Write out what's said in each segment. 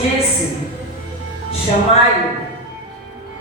disse: chamai-o.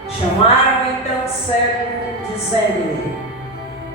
Chamaram então o cego, dizendo-lhe: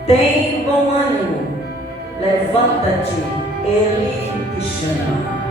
tem bom ânimo, levanta-te, ele te chama.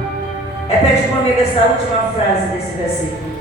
Repete comigo essa última frase desse versículo: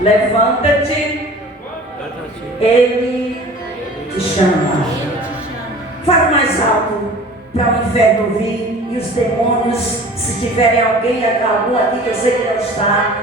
levanta-te, ele te chama. Fale mais alto para o inferno ouvir e os demônios, se tiverem algum aqui que eu sei que não está,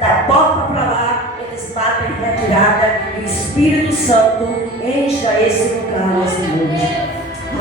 da porta para lá, eles batem em retirada e o Espírito Santo encha esse lugar nessa noite.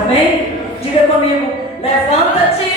Amém? Diga comigo: levanta-te,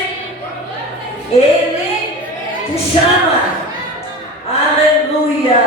ele te chama. Aleluia,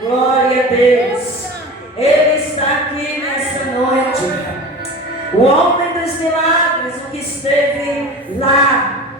glória a Deus. Ele está aqui nessa noite. O homem dos milagres, o que esteve lá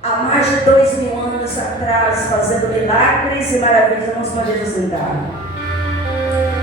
há mais de 2000 anos atrás, fazendo milagres e maravilhas. Vamos poder sentar.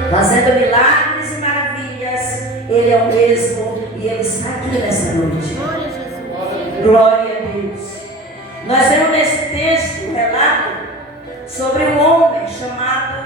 Fazendo milagres e maravilhas, ele é o mesmo e ele está aqui nessa noite. Glória a Deus. Nós vemos nesse texto um relato sobre um homem chamado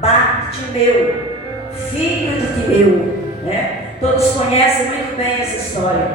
Bartimeu, filho de Timeu, né? Todos conhecem muito bem essa história.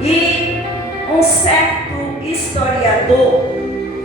E um certo historiador,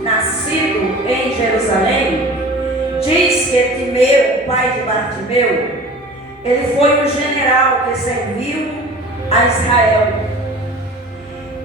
nascido em Jerusalém, diz que Timeu, pai de Bartimeu, ele foi um general que serviu a Israel.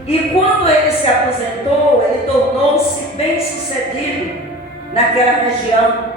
E quando ele se aposentou, ele tornou-se bem sucedido naquela região,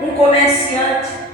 um comerciante.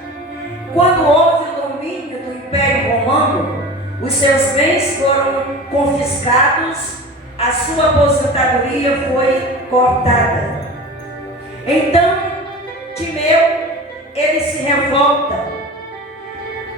Quando houve o domínio do Império Romano, os seus bens foram confiscados, a sua aposentadoria foi cortada. Então, Timeu, ele se revolta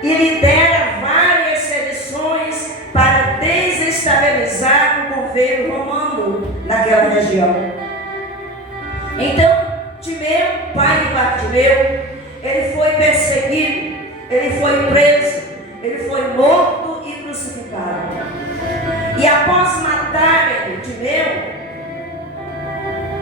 e lidera várias sedições para desestabilizar o governo romano naquela região. Então, Timeu, pai de Bartimeu, ele foi perseguido, ele foi preso, ele foi morto e crucificado. E após matarem Timeu,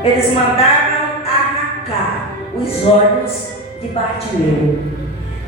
eles mandaram arrancar os olhos de Bartimeu,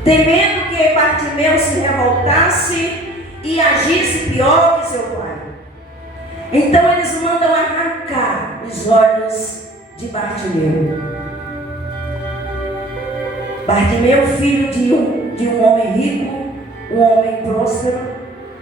temendo que Bartimeu se revoltasse e agisse pior que seu pai. Então eles mandam arrancar os olhos de Bartimeu. Bartimeu, filho de um homem rico, um homem próspero,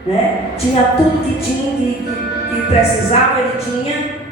né? Tinha tudo que precisava, ele tinha.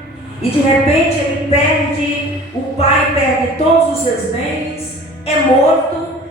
E de repente o pai perde todos os seus bens, é morto.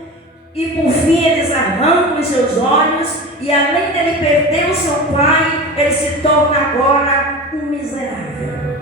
E por fim eles arrancam os seus olhos. E além dele perder o seu pai, ele se torna agora um miserável,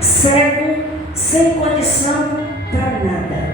cego, sem condição para nada.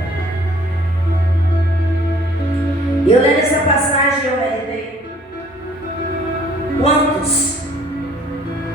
Eu lendo essa passagem, eu meditei: quantos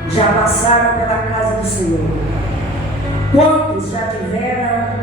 já passaram pela casa do Senhor? Quantos já tiveram,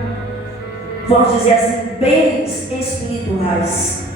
vamos dizer assim, bens espirituais?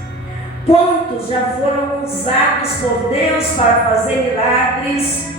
Quantos já foram usados por Deus para fazer milagres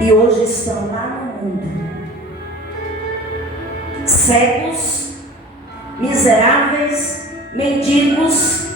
e hoje estão lá no mundo, cegos, miseráveis, mendigos?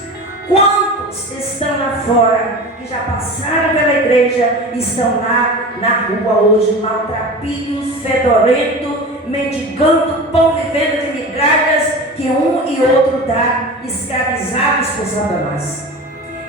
Quantos estão lá fora, que já passaram pela igreja, estão lá na rua hoje, maltrapilhos, fedorento, mendigando pão, vivendo de migalhas que um e outro dá, escravizados por Satanás?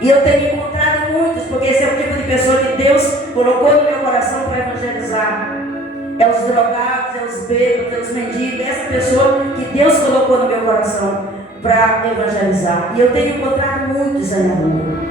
E eu tenho encontrado muitos, porque esse é o tipo de pessoa que Deus colocou no meu coração para evangelizar. É os drogados, é os bêbados, é os mendigos, é essa pessoa que Deus colocou no meu coração para evangelizar. E eu tenho encontrado muitos aí na rua.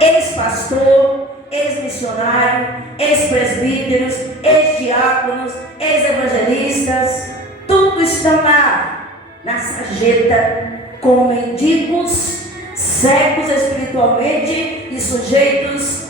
Ex-pastor, ex-missionário, ex-presbíteros, ex-diáconos, ex-evangelistas, tudo estão lá na sarjeta, com mendigos, cegos espiritualmente e sujeitos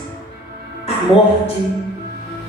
à morte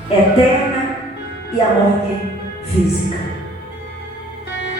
eterna e à morte física.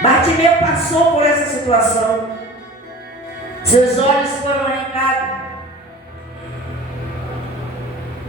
Bartimeu passou por essa situação. Seus olhos foram arrancados.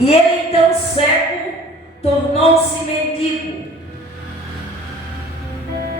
E ele então, cego, tornou-se mendigo.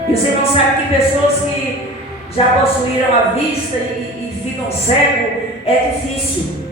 E os irmãos sabem que pessoas que já possuíram a vista e ficam cegos, é difícil,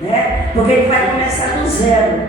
né? Porque ele vai começar do zero,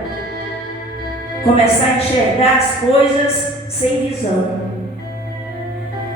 começar a enxergar as coisas sem visão.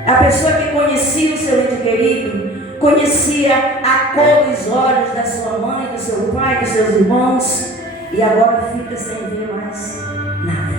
A pessoa que conhecia o seu ente querido, conhecia a cor dos olhos da sua mãe, do seu pai, dos seus irmãos, e agora fica sem ver mais nada.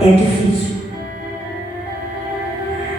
É difícil.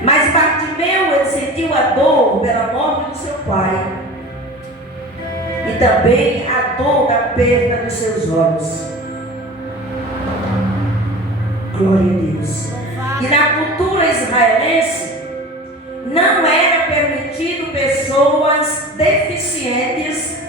Mas Bartimeu, ele sentiu a dor pela morte do seu pai e também a dor da perda dos seus olhos. Glória a Deus. E na cultura israelense não era permitido pessoas deficientes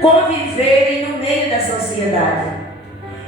conviverem no meio da sociedade.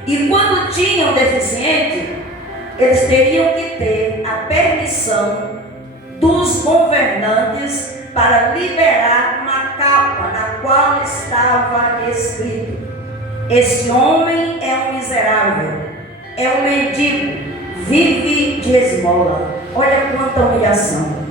E quando tinham deficiente, eles teriam que ter a permissão dos governantes para liberar uma capa na qual estava escrito: este homem é um miserável, é um mendigo, vive de esmola. Olha quanta humilhação.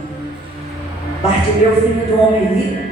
Bartimeu, filho do homem rico,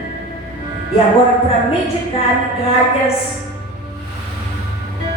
e agora para mendigar migalhas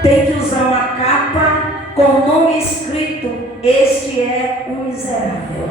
tem que usar uma capa com o nome escrito: este é um miserável,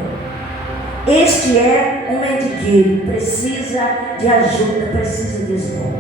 este é um mendigueiro, precisa de ajuda, precisa de esmola.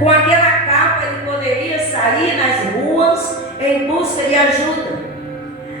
Com aquela capa ele poderia sair nas ruas em busca de ajuda.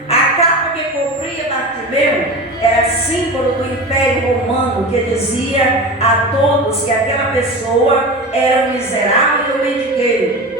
A capa que cobria Bartimeu era símbolo do Império Romano, que dizia a todos que aquela pessoa era um miserável e um mendigueiro.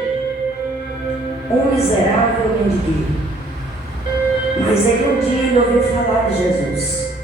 Um miserável e um mendigueiro. Mas ele um dia ele ouviu falar de Jesus.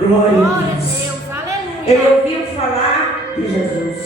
Glória a Deus. Aleluia. Ele ouviu falar de Jesus.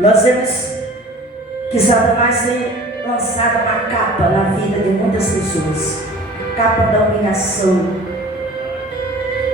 Nós vemos que Satanás tem lançado uma capa na vida de muitas pessoas. A capa da humilhação,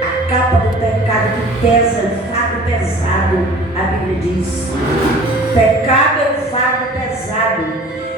a capa do pecado que pesa, fardo pesado. A Bíblia diz: pecado é um fardo pesado.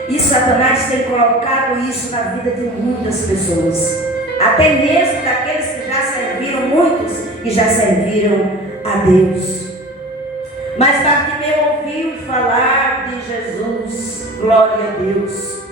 E Satanás tem colocado isso na vida de muitas pessoas, até mesmo daqueles que já serviram, muitos que já serviram a Deus. Mas Bartimeu ouviu falar de Jesus. Glória a Deus.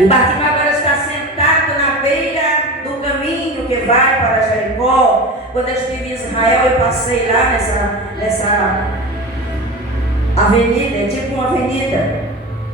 E Bartimeu agora está sentado na beira do caminho que vai para Jericó. Quando eu estive em Israel, eu passei lá nessa avenida, é tipo uma avenida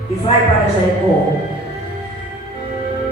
que vai para Jericó.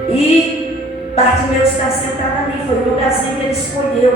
E Bartimeu está sentado ali. Foi o lugarzinho que ele escolheu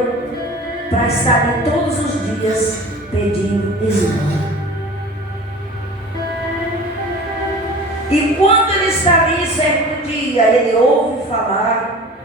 para estar ali todos os dias pedindo esmola. E quando ele está ali, certo dia, ele ouve falar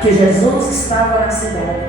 que Jesus estava na cidade,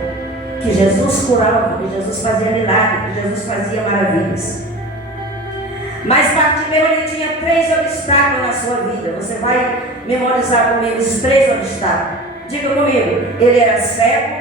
que Jesus curava, que Jesus fazia milagres, que Jesus fazia maravilhas. Mas Bartimeu, ele tinha 3 obstáculos na sua vida. Você vai memorizar comigo os 3 obstáculos. Diga comigo: ele era cego,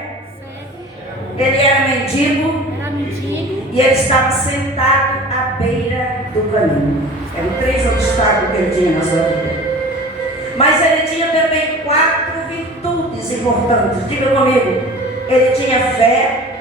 ele era mendigo e ele estava sentado à beira do caminho. Eram 3 obstáculos que ele tinha na sua vida. Mas ele tinha também 4 virtudes importantes. Diga comigo: ele tinha fé,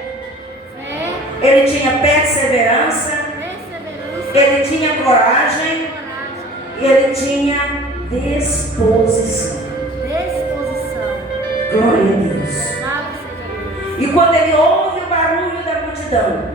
ele tinha perseverança, ele tinha coragem e ele tinha disposição. Glória a Deus. E quando ele ouve o barulho da multidão,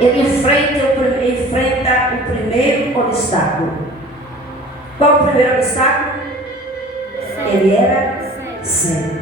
ele enfrenta o primeiro obstáculo. Qual o primeiro obstáculo? Ele era cego.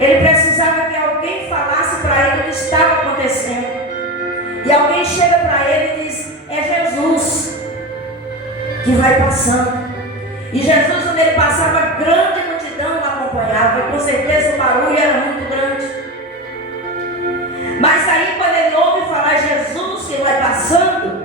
Ele precisava que alguém falasse para ele o que estava acontecendo. E alguém chega para ele e diz: é Jesus que vai passando. E Jesus, quando ele passava, grande multidão o acompanhava. E com certeza o barulho era muito grande. Mas aí, quando ele ouve falar Jesus que vai passando,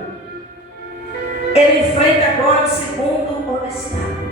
ele enfrenta agora o segundo obstáculo.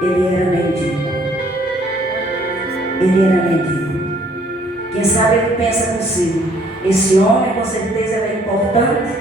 Ele era mendigo. Ele era mendigo. Quem sabe, ele pensa consigo: esse homem com certeza é importante,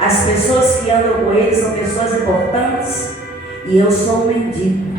as pessoas que andam com ele são pessoas importantes, e eu sou um mendigo.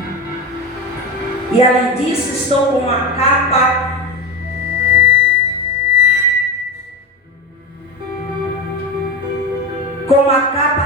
E além disso, estou com uma capa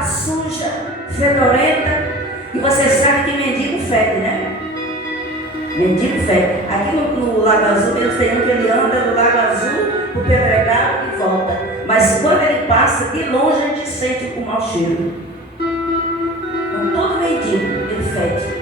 suja, fedorenta. E você sabe que mendigo fede, né? Mendigo fede. Aqui no Lago Azul, Deus tem um que ele anda do Lago Azul para o Pedregal e volta. Mas quando ele passa, de longe a gente sente o mau cheiro. Então, todo mendigo, ele fede.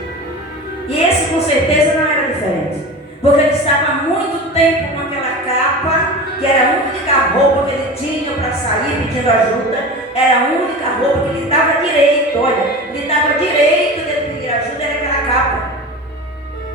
E esse com certeza não era diferente. Porque ele estava há muito tempo com aquela capa, que era a única roupa que ele tinha para sair pedindo ajuda. Era a única roupa que ele dava direito. Olha, ele dava direito de pedir ajuda, era aquela capa.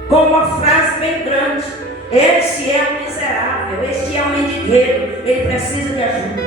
Com uma frase bem grande: este é um miserável, este é um mendigueiro, ele precisa de ajuda.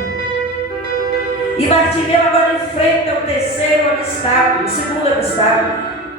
E Bartimeu agora enfrenta o terceiro obstáculo, o segundo obstáculo.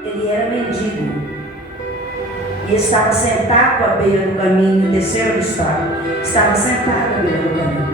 Ele era mendigo e estava sentado à beira do caminho. O terceiro obstáculo: estava sentado à beira do caminho.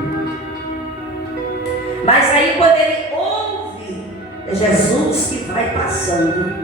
Mas aí, quando ele ouve Jesus que vai passando,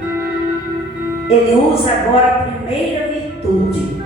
ele usa agora a primeira virtude.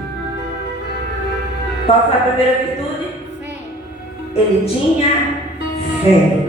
Qual foi a primeira virtude? Fé. Ele tinha fé.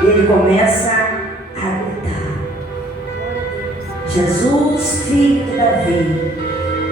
E ele começa a gritar: Jesus, filho de Davi,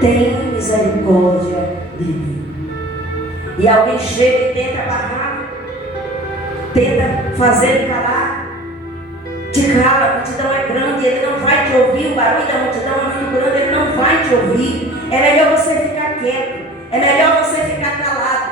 tem misericórdia de mim. E alguém chega e tenta barrar, tenta fazer ele calar. Te cala, a multidão é grande, ele não vai te ouvir. O barulho da multidão é muito grande, ele não vai te ouvir. É melhor você ficar quieto, é melhor você ficar calado.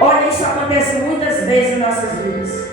Olha, isso acontece muitas vezes em nossas vidas.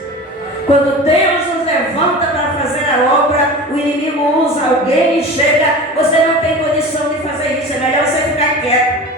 Quando Deus nos levanta para fazer a obra, o inimigo usa alguém e chega: você não tem condição de fazer isso, é melhor você ficar quieto.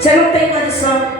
Você não tem condição.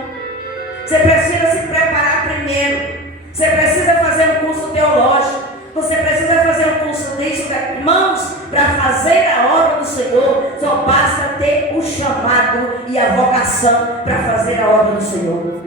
Você precisa se preparar primeiro. Você precisa fazer um curso teológico. Você precisa fazer um curso disso. Irmãos, para fazer a obra do Senhor, só basta ter o chamado e a vocação para fazer a obra do Senhor.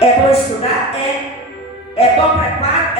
É bom estudar? É bom preparar?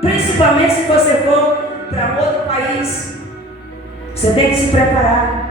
Principalmente se você for para outro país. Você tem que se preparar.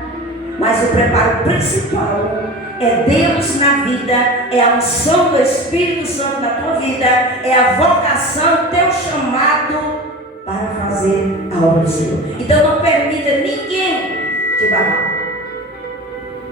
Mas o preparo principal é Deus na vida, é a unção do Espírito Santo na tua vida, é a vocação, teu chamado para fazer a obra do Senhor. Então não permita ninguém te barrar.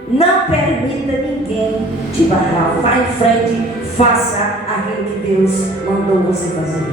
Não permita ninguém te barrar. Vá em frente, faça aquilo que Deus mandou você fazer.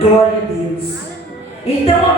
Glória a Deus. Então,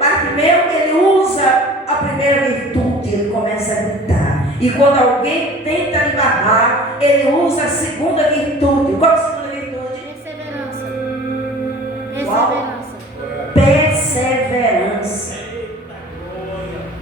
Bartimeu, ele usa a primeira virtude, ele começa a gritar. E quando alguém tenta lhe barrar, ele usa a segunda virtude. Qual a segunda virtude? Perseverança. Qual? Perseverança.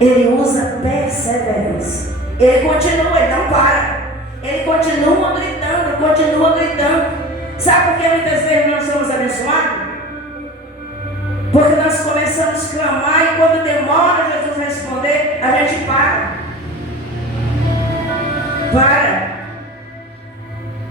Ele usa perseverança. Ele continua, ele não para. Ele continua gritando, continua gritando. Sabe por que muitas vezes nós somos abençoados? Porque nós começamos a clamar e quando demora Jesus responder, a gente para.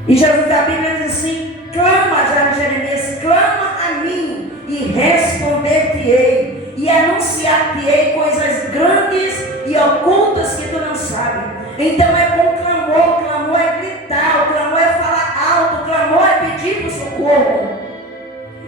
E Jesus da Bíblia diz assim: clama, já Jeremias, clama a mim e responder-te-ei e anunciar-te-ei coisas grandes e ocultas que tu não sabes. Então é com clamor, o clamor é gritar, o clamor é falar alto, o clamor é pedir por socorro.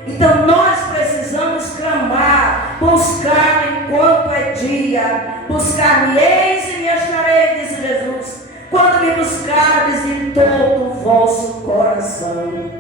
Então nós precisamos clamar, buscar enquanto é dia. Buscar-me eis e me acharei, disse Jesus, quando me buscardes de todo o vosso coração.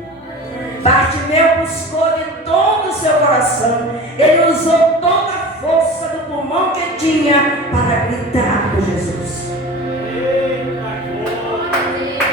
Bartimeu buscou de todo o seu coração. Ele usou toda a força do pulmão que tinha para gritar por Jesus.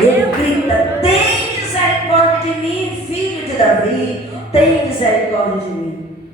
Ele grita: tem misericórdia de mim, filho de Davi, tem misericórdia de mim.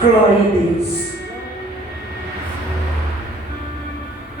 Glória a Deus.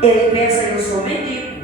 Ele pensa: eu sou mendigo.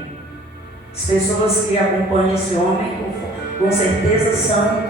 As pessoas que acompanham esse homem com certeza são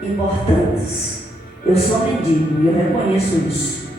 importantes. Eu sou mendigo e eu reconheço isso.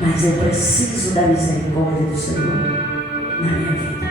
Mas eu preciso da misericórdia do Senhor na minha vida.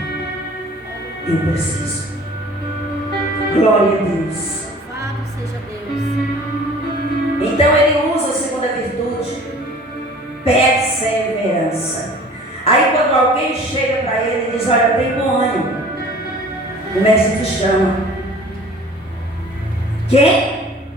Eu preciso. Glória a Deus. Louvado seja Deus. Então ele usa a segunda virtude, perseverança. Aí quando alguém chega para ele e diz: olha, tem bom ânimo, o mestre te chama. Quem?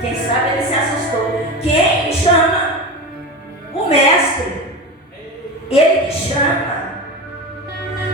Quem sabe ele se assustou. Quem me chama? O mestre. Ele me chama.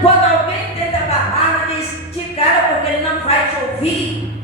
Quando alguém tenta barrar, ele diz: de cara, porque ele não vai te ouvir.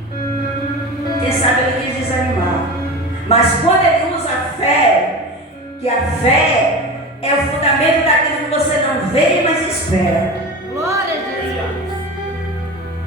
Quem sabe ele quis desanimar. Mas quando ele usa a fé, que a fé é o fundamento daquilo que você não vê, mas espera. Glória a Jesus.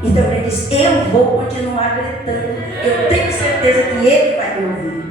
Então ele diz: eu vou continuar gritando. Eu tenho certeza que ele vai me ouvir.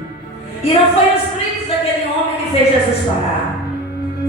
E não foi os gritos daquele homem que fez Jesus parar.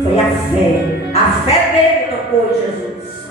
Foi a fé. A fé dele tocou em Jesus.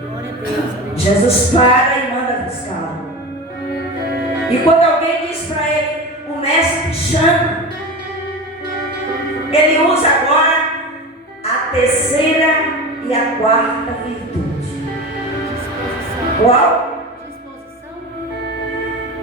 Glória a Deus. Jesus para e manda buscá-lo. E quando alguém diz para ele: o mestre te chama, ele usa agora a terceira e a quarta virtude. Qual?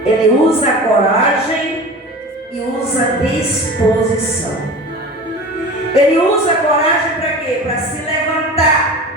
Ele usa a coragem e usa a disposição. Ele usa a coragem para quê? Para se levantar.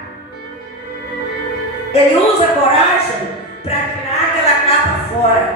Ele usa a coragem para tirar aquela capa fora.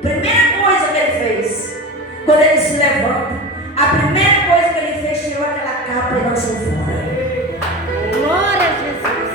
Primeira coisa que ele fez, quando ele se levanta, a primeira coisa que ele fez, tirou aquela capa e lançou fora. Glória a Jesus.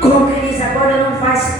Como que diz: agora eu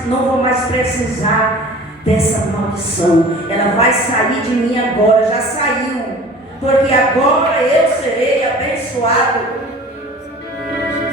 não vou mais precisar dessa maldição. Ela vai sair de mim agora, já saiu. Porque agora eu serei abençoado.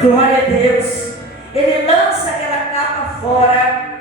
Glória a Deus. Ele lança aquela capa fora,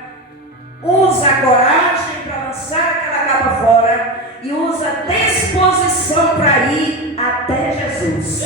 usa a coragem para lançar aquela capa fora e usa a disposição para ir até Jesus.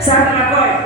Sabe uma coisa?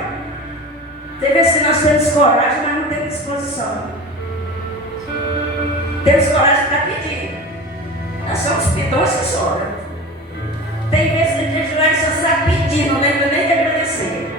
Tem vezes que nós temos coragem, mas não temos disposição. Temos coragem para pedir. Nós somos pidões que sobram. Tem vezes que a gente vai só sabe pedir, não lembra nem de agradecer.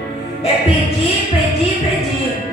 É pedir, pedir, pedir.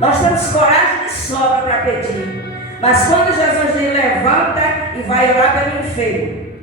Nós temos coragem de sobra para pedir. Mas quando Jesus diz: levanta e vai orar pelo enfermo,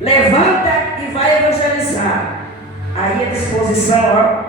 levanta e vai evangelizar, aí a disposição, ó,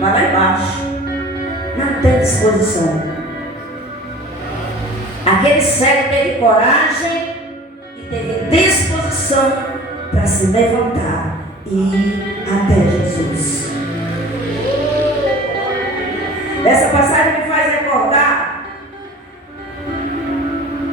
vai lá embaixo. Não tem disposição. Aquele cego teve coragem e teve disposição para se levantar e ir até Jesus. Essa passagem me faz recordar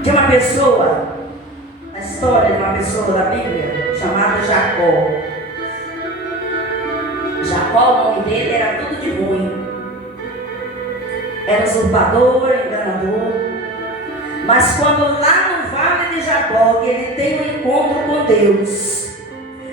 de uma pessoa, a história de uma pessoa da Bíblia chamada Jacó. Jacó, o nome dele era tudo de ruim. Era usurpador, enganador. Mas quando lá no vale de Jacó, ele tem um encontro com Deus,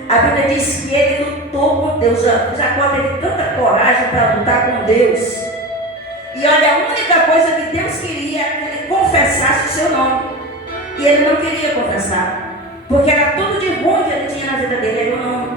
a Bíblia diz que ele lutou com Deus. Jacó teve tanta coragem para lutar com Deus. E olha, a única coisa que Deus queria é que ele confessasse o seu nome. E ele não queria confessar, porque era tudo de ruim que ele tinha na vida dele, era o nome.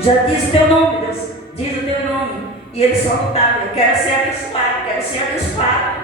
Já diz o teu nome, Deus, diz o teu nome. E ele só lutava: eu quero ser abençoado, quero ser abençoado.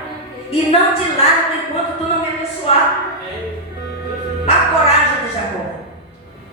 E não te largo enquanto tu não me abençoar. A coragem de Jacó.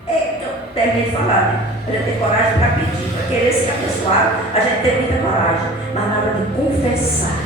Eu terminei de falar, né? A gente tem coragem para pedir, para querer ser abençoado. A gente tem muita coragem. Mas na hora de confessar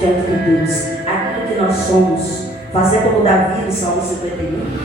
diante de Deus aquilo que nós somos, fazer como Davi no Salmo 51.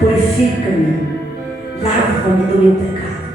Purifica-me, lava-me do meu pecado.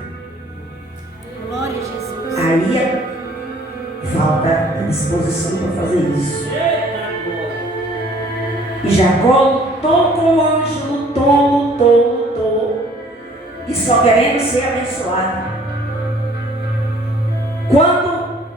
Glória a Jesus. Aí falta a disposição para fazer isso. E Jacó lutou com o anjo, lutou, e só querendo ser abençoado. Quando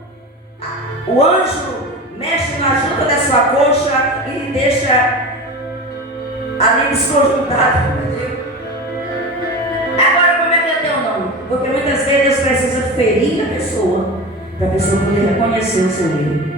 o anjo mexe na junta da sua coxa e lhe deixa ali desconjuntado, agora como é que é teu nome? Porque muitas vezes Deus precisa ferir a pessoa para a pessoa poder reconhecer o seu erro.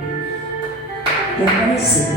Reconhecer.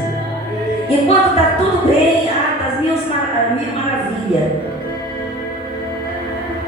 Enquanto está tudo bem, das mil maravilhas.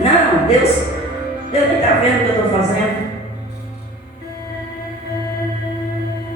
Não, Deus nem está vendo o que eu estou fazendo.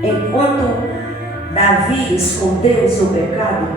Enquanto Davi escondeu o seu pecado,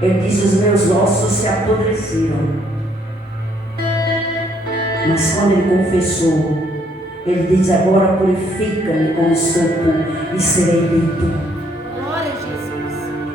ele diz: os meus ossos se apodreceram. Mas quando ele confessou, ele diz: agora purifica-me com o sopro e serei limpo. Glória a Jesus.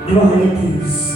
Glória a Deus.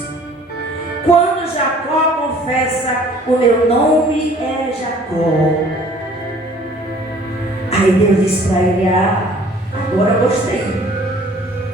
Quando Jacó confessa: o meu nome é Jacó, aí Deus diz para ele: agora eu gostei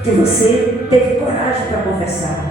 que você teve coragem para confessar.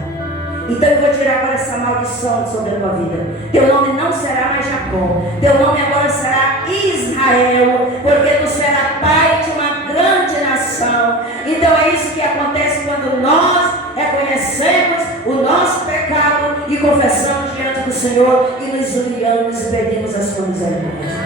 Então eu vou tirar agora essa maldição sobre a tua vida. Teu nome não será mais Jacó, teu nome agora será Israel, porque tu serás pai de uma grande nação. Então é isso que acontece quando nós reconhecemos o nosso pecado e confessamos diante do Senhor e nos humilhamos e pedimos a sua misericórdia.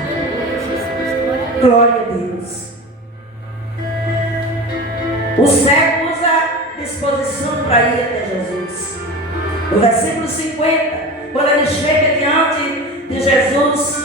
Glória a Deus. O cego usa disposição para ir até Jesus. No versículo 50, quando ele chega diante de Jesus,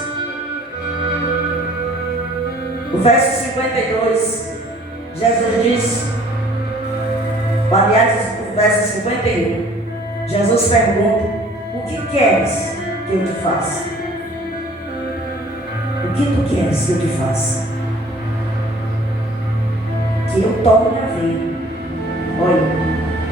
o verso 52, Jesus diz, aliás, o verso 51, Jesus pergunta: o que queres que eu te faça? O que tu queres que eu te faça? Que eu torne a ver. Olha,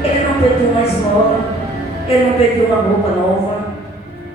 ele não pediu uma esmola, ele não pediu uma roupa nova,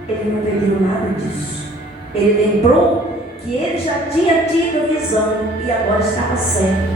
ele não pediu nada disso. Ele lembrou que ele já tinha tido visão e agora estava cego.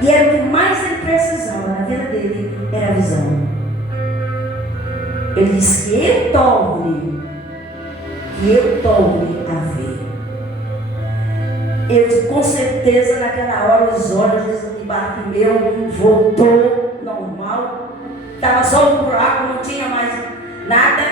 E era o que mais ele precisava na vida dele, era a visão. Ele disse: que eu torne a ver. Com certeza naquela hora os olhos de Bartimeu voltou normal. Estava só um buraco, não tinha mais nada.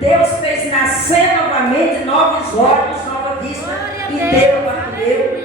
Deus fez nascer novamente novos olhos, nova vista, e deu a Bartimeu.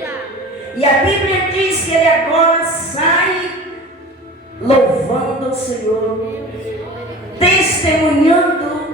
E a Bíblia diz que ele agora sai louvando o Senhor, testemunhando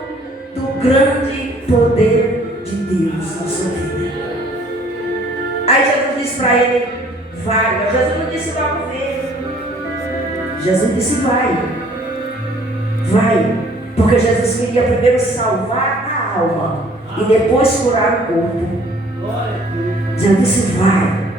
do grande poder de Deus na sua vida. Aí Jesus disse para ele: vai. Mas Jesus não disse: vai ver. Jesus disse: vai. Porque Jesus queria primeiro salvar a alma e depois curar o corpo. Jesus disse: vai.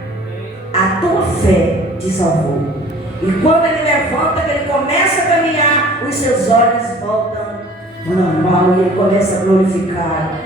A tua fé te salvou. E quando ele levanta, que ele começa a caminhar, os seus olhos voltam ao normal e ele começa a glorificar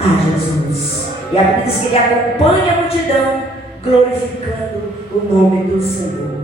a Jesus. E a Bíblia diz que ele acompanha a multidão glorificando o nome do Senhor.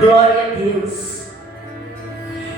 Glória a Deus.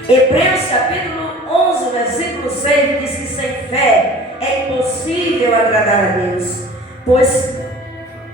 Hebreus capítulo 11, versículo 6 diz que sem fé é impossível agradar a Deus, pois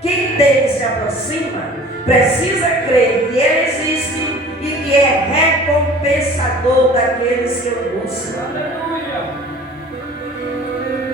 quem dele se aproxima precisa crer que ele existe e que é recompensador daqueles que o buscam.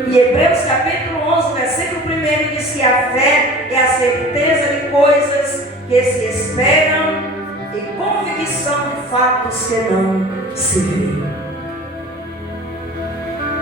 E Hebreus capítulo 11, versículo 1 diz que a fé é a certeza de coisas que se esperam e convicção de fatos que não se vêem.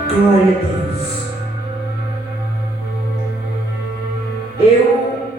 Glória a Deus. Eu,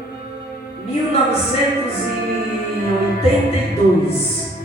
1982,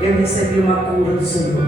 eu recebi uma cura do Senhor.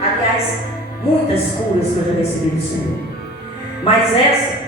Aliás, muitas curas que eu já recebi do Senhor. Mas essa,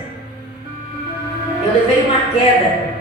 eu levei uma queda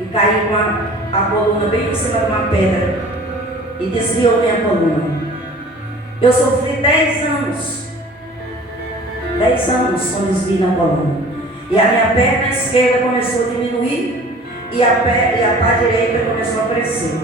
e caí com a coluna bem em cima de uma pedra e desviou minha coluna. Eu sofri 10 anos com desvio na coluna. E a minha perna esquerda começou a diminuir e a pá direita começou a crescer.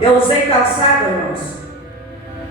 Eu usei calçado, irmãos,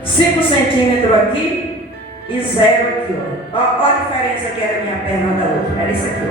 5 centímetros aqui e 0 aqui, ó. Olha a diferença que era a minha perna da outra. Era isso aqui, ó.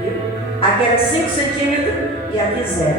Viu? Aqui era 5 centímetros e aqui 0.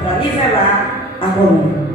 Para nivelar a coluna.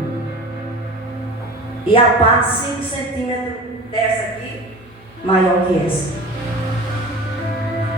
E a pá 5 centímetros dessa aqui, maior que essa.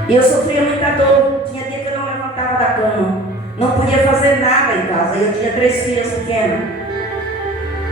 E eu sofria muita dor. Tinha dia que eu não levantava da cama. Não podia fazer nada em casa. Eu tinha 3 filhas pequenas.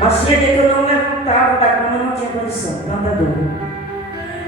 Mas tinha dia que eu não levantava da cama, não tinha condição, tanta dor.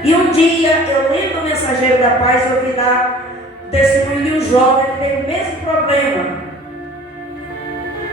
E um dia, eu lembro do mensageiro da paz, eu vi dar testemunho de um jovem que teve o mesmo problema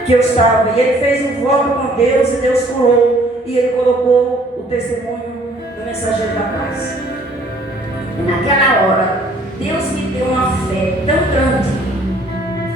que eu estava. E ele fez um voto com Deus e Deus curou. E ele colocou o testemunho do mensageiro da paz. E naquela hora, Deus me deu uma fé tão grande.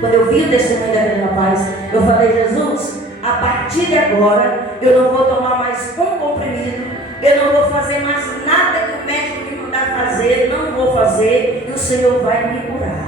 Quando eu vi o testemunho daquele rapaz, eu falei: Jesus, a partir de agora, eu não vou tomar mais um comprimido, eu não vou fazer mais nada que o médico me mandar fazer, não vou fazer, e o Senhor vai me curar.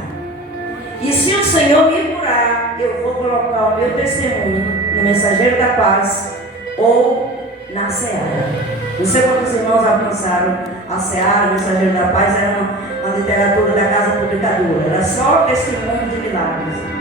E se o Senhor me curar, eu vou colocar o meu testemunho no Mensageiro da Paz ou na Seara. Não sei quantos irmãos alcançaram a Seara, o Mensageiro da Paz, era uma literatura da Casa Publicadora, era só testemunho de milagres.